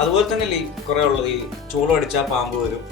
അതുപോലെ തന്നെ കുറെ ഉള്ളത് ഈ ചൂളം അടിച്ചാൽ പാമ്പ് വരും,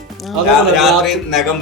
രാത്രി നഖം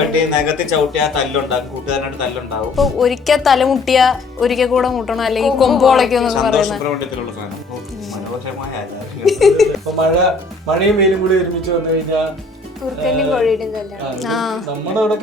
വെട്ടി നഖത്തിൽ ചവിട്ടിയാൽ തല്ലുണ്ടാകും, കൂട്ടുകാരനായിട്ട് തല്ലുണ്ടാവും. ഒരിക്കൽ തലമുട്ടിയ ഒരിക്കൽ കൂടെ മുട്ടണം, അല്ലെങ്കിൽ കൊമ്പോളയ്ക്കും. സുബ്രഹ്മണ്യത്തിലുള്ള സാധനം മനോഹരമായ മഴയും വെയിലും കൂടി ഒരുമിച്ച് വന്നു കഴിഞ്ഞാൽ നമ്മുടെ അവിടെ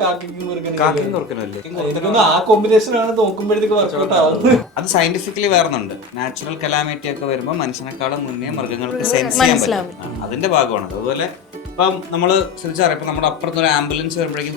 ആ കോമ്പിനേഷൻ ആണ് നോക്കുമ്പോഴത്തേക്ക് വർക്ക്ഔട്ട് ആവുന്നത്. അത് സയന്റിഫിക്കലി വേറെന്നുണ്ട്. നാച്ചുറൽ കലാമിറ്റി ഒക്കെ വരുമ്പോൾ മനുഷ്യനെക്കാളും മുന്നേ മൃഗങ്ങൾക്ക് സെൻസ് ചെയ്യാൻ പറ്റും, അതിന്റെ ഭാഗമാണ്. അതുപോലെ ഇപ്പം നമ്മള് ശ്രദ്ധിച്ചറിയാം, ഇപ്പൊ നമ്മുടെ അപ്പുറത്തൊരു ആംബുലൻസ് വരുമ്പോഴേക്കും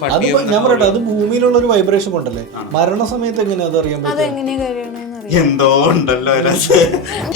ഞാൻ പറയട്ടെ, അത് ഭൂമിയിലുള്ള ഒരു വൈബ്രേഷൻ കൊണ്ടല്ലേ മരണസമയത്ത് എങ്ങനെയാ അത് അറിയാൻ പറ്റും? എന്തോ ഉണ്ടല്ലോ.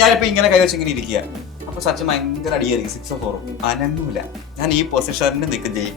ഞാനിപ്പോ ഇങ്ങനെ കൈവച്ച് ഇങ്ങനെ ഇരിക്കുക, അപ്പൊ സച്ചിൻ ഭയങ്കര അടിയായിരിക്കും, 6 or 4 അനങ്ങൂല. ഞാൻ ഈ പൊസിഷനിൽ നിൽക്കും ചെയ്യും.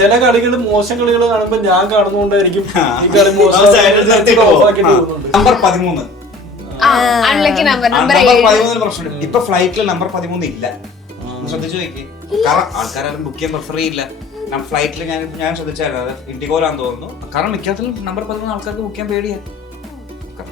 ചില കളികൾ മോശം കളികൾ കാണുമ്പോ ഞാൻ കാണുന്നോണ്ടായിരിക്കും ഈ കളി നമ്പർ 13 പ്രശ്നം. ഇപ്പൊ ഫ്ലൈറ്റിൽ നമ്പർ 13 ഇല്ല, ശ്രദ്ധിച്ചു നോക്കി. കാരണം ആൾക്കാരും ബുക്ക് ചെയ്യാൻ പ്രിഫർ ചെയ്യില്ല. ഫ്ലൈറ്റിൽ ഞാൻ ശ്രദ്ധിച്ചായിരുന്നു, ഇൻഡിഗോലാന്ന് തോന്നുന്നു. കാരണം മിക്കത്തിലും നമ്പർ 13 ആൾക്കാർക്ക് ബുക്ക് ചെയ്യാൻ പേടിയാ.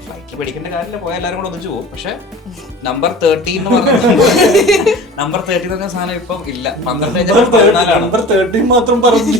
ഫ്ലൈറ്റിൽ പേടിക്കേണ്ട കാര്യമില്ല, പോയാൽ എല്ലാവരും കൂടെ ഒന്നിച്ചു പോകും. പക്ഷെ നമ്പർ 13 എന്ന് പറഞ്ഞ നമ്പർ 13 എന്ന സാധനം ഇപ്പം ഇല്ല. 12 നമ്പർ 13 മാത്രം പറഞ്ഞു.